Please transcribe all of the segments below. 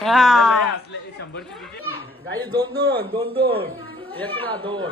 गाई दोन दोन एक ना दोन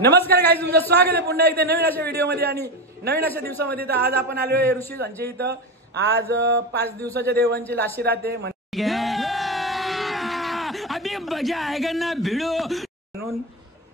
नमस्कार गाईज, तुमचं स्वागत आहे पुन्हा एकदा नवीन अशा व्हिडिओमध्ये आणि नवीन अशा दिवसामध्ये. तर आज आपण आलो आहे ऋषी यांच्या इथं. आज 5 दिवसाच्या देवांची लाशी राहते म्हणून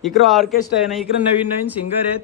इकडं ऑर्केस्ट्रा आहे ना, इकडं नवीन नवीन सिंगर आहेत.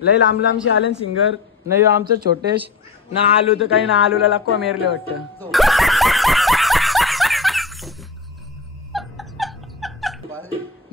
लय लांब लांबशी आले सिंगर. नाही आमचं छोटेश ना आलू तर काही ना आलूला लाखवा मेरले वाटतं.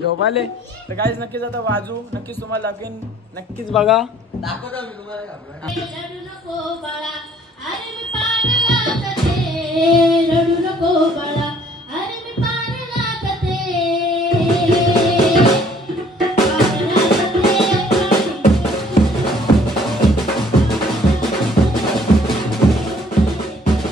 झोपाले तर काहीच नक्कीच आता वाजू, नक्कीच तुम्हाला दाखवेन, नक्कीच बघा.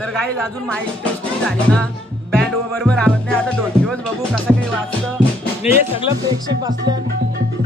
तर काही अजून माहिती टेस्टिंग झाली ना, बँड बरोबर आवडत नाही. आता ढोलकीवर बघू कसं काही वाजतं. हे सगळं प्रेक्षक बसले,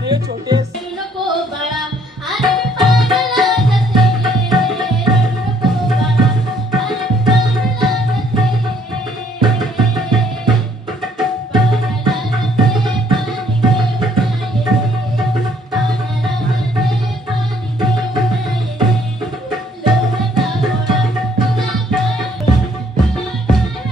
हे छोटे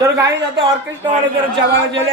तर काही आता ऑर्केस्ट्रा वाले जरा जेवायला गेले,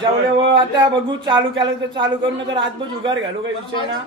जेवले व आता बघू चालू केलं तर चालू करून तर रातभर जुगार घालू, काही विषय ना.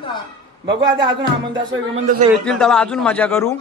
बघू आता अजून आमंदास विमंदास येतील तेव्हा अजून मजा करू.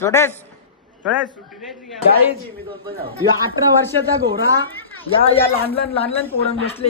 छोटेस 18 वर्षाचा घोरा या लहान लहान पोरांना बसले.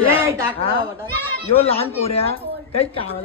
यो लहान पोऱ्या काही कामात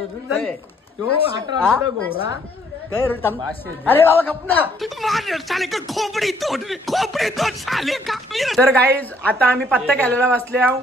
तो 18 वर्षाचा घोरा. अरे बाबा गपना खोपडी तोड साले का. तर गाईज आता आम्ही पत्ता केलेला बसले आहो,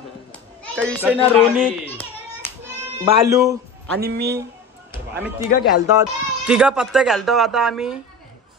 काही विषय ना. रोनित, बालू आणि मी, आम्ही तिघा पत्ता खेळतो. आता आम्ही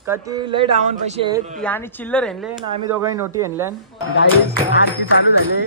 कधी लय डाऊन पैसे आहेत आणि चिल्लर आणले ना, आम्ही दोघांनी नोटी आणल्या. गाईज आणखी चालू झाले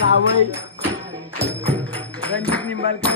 जावई रणजित निंबाळकर.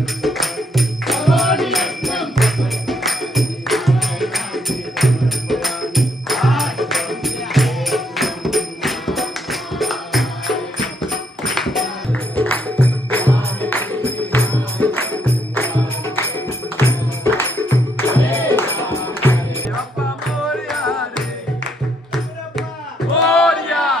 Gloria!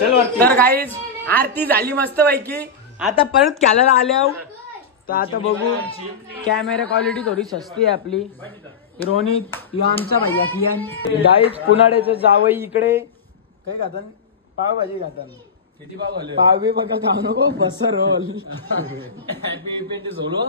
चलो तर गाईज आरती झाली मस्त पैकी. आता परत खेळायला आल्या तर आता बघू. कॅमेरा क्वालिटी थोडी सस्ती आहे आपली. रोनित यो आमचा भैया कियान. गाईज पुनाड्याचं जावई इकडे काय खातात? पावभाजी खातात. किती पाव झाले? पाव बघा खाऊ नको. बसर रोल हॅपी अपेंडिस होलो.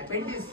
अपेंडिस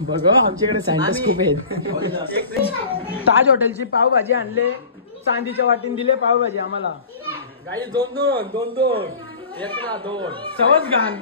बघ आमच्याकडे सायंटिस्ट खूप आहेत. ताज हॉटेलची पावभाजी आणले. चांदीच्या वाटीन दिले पावभाजी आम्हाला. गाई दोन दोन एक ना दोन चवच घाण.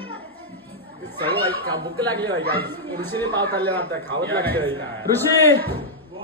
भूक लागली बाई गाई. ऋषीने पाव चालले आता खावच लागतं. ऋषी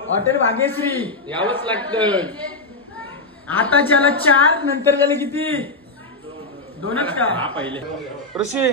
हॉटेल भाग्यश्री यावंच लागतं. आता त्याला 4 नंतर झाले किती? 2च का? पहिले ऋषी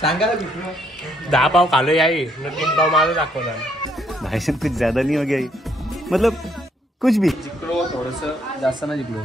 सांगा 10 पाव खालो याई 3 पाव मला दाखवला. भाई साहब कुछ ज्यादा नहीं हो गया ये? मतलब कुछ भी. जिंकलो थोडस जास्त ना जिंकलो.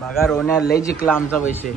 बघा रोण्या लय जिंकला आमचा पैसे.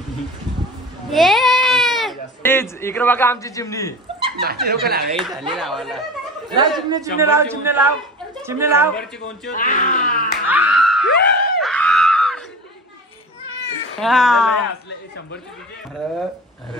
इकडे बघा आमची चिमणी. नाचे लोक लागाई झाली लावायला. लाव चिमणे चिमणे लाव चिमणे लाव चिमणे लाव.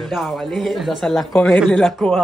डावाले जसा लाखो मेरले लाखो.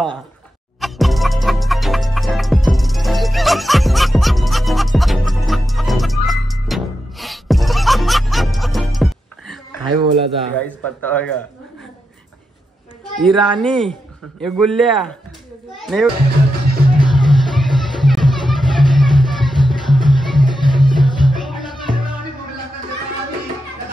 काय बोलायचा गाईस पत्ता बघा. ही राणी हे गुल्ल्या नाही.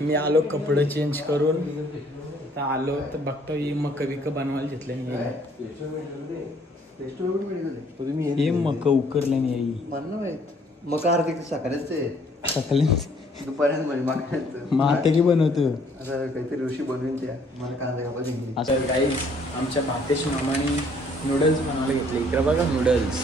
मी आलो कपडे चेंज करून तर आलो तर बघतो ही मक विक बनवायला घेतले नाही. हे मक उकरले नाही. मका आर्थिक सकाळीच सकाळी दुपाऱ्यात मातेरी बनवतो. आता काहीतरी ऋषी बनवून द्या मला कांदा. असं काही आमच्या भातेश मामाने नूडल्स बनवायला घेतले. इकडे बघा नूडल्स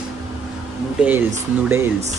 नूडल्स नूडल्स.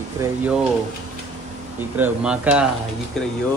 इकडे यो इकडं माका इकडं यो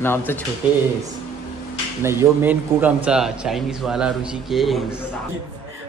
ना आमचा छोटेस ना यो मेन कुक आमचा चायनीज वाला ऋषिकेश.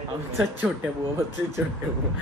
आमचा छोट्या बुवा बसले छोट्या बुवा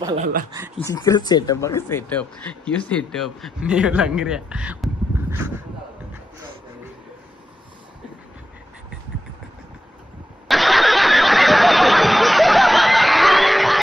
पलाला. इकडं सेटअप बघा सेटअप यो सेटअप नेव लांगऱ्या.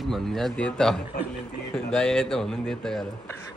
म्हणून देता गाय येतं म्हणून देतं याला.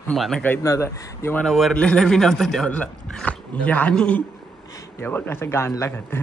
मला काहीच नव्हतं. ते मला वरलेलं बी नव्हतं ठेवला. यानी हे बघ असं गाणला खात.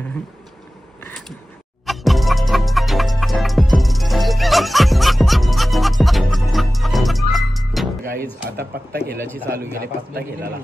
गाईज आता पत्ता खेळायची चालू केली. पत्ता खेळायला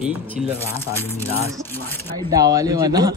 ही चिल्लर रास आली मी रास काही डावाले म्हणा.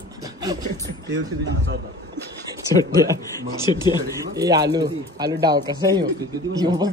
छोट्या छोट्या हे आलू आलू डाव कसा येऊ बघ.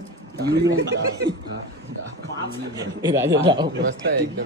राजा डाव मस्त आहे एकदम.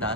तर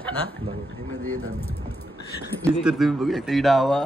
तुम्ही बघू शकता ही डावा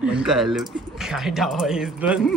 पण काय आले होती काय डावा आहेस दोन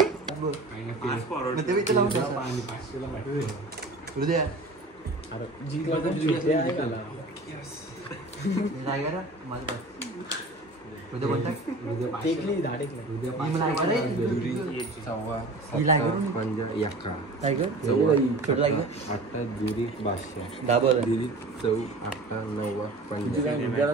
लागला ना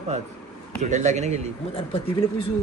5 छोट्याला लागे ना गेली मग पती बिले पैसू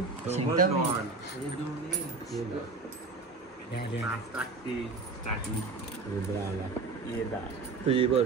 तुझी बोल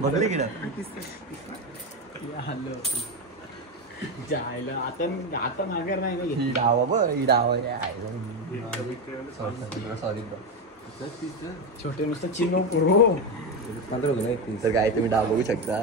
बघले की जायला आता माघार नाही ना घेतली. डावा बघ ही डावा सॉरी छोटे नुसतं चिन्ह पुरो तर काय तुम्ही डाव बघू शकता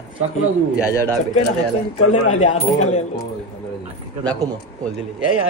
या ज्या डाव कलर आले आता कलर दाखव मग खोल दिली या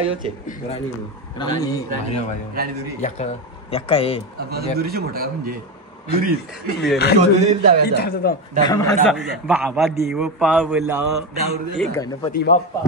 यक्का आहे दुरीची मोठा म्हणजे बाबा देव पावला हे गणपती बाप्पा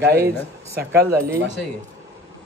गाईज सकाळ झाली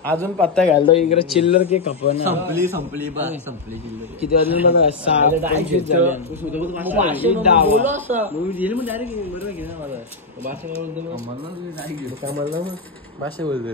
अजून पत्ता घालतो इकडे चिल्लर के खपन संपली संपली किती वाजून बघा 6:25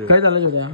काय झालं छोट्या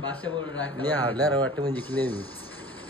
वाटतं म्हणजे जिंकले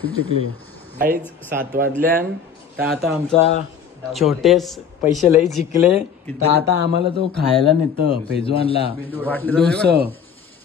खूप जिंकले गाईज 7 वाजल्यान तर आता आमचा छोटेस पैसे लई जिंकले तर आता आम्हाला तो खायला नेतो पेजवानला डोसं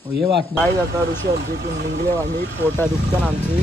हे वाट काय जाता ऋषी हल्दीतून निघले आणि पोटा दुखतं आमची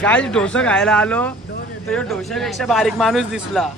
काय डोसा खायला आलो तर डोशापेक्षा बारीक माणूस दिसला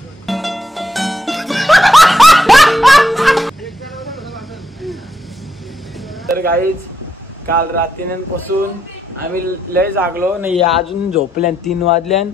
तर गाईज काल रात्रीपासून आम्ही लय जागलो नाही अजून झोपल्यान 3 वाजल्यान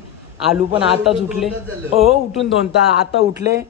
आलू पण आताच उठले हो उठून 2 तास आता उठले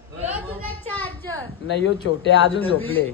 नाही हो छोटे अजून झोपले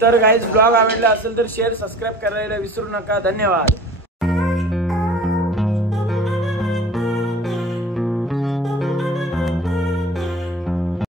तर गाईज ब्लॉग आवडला असेल तर शेअर सबस्क्राईब करायला विसरू नका धन्यवाद.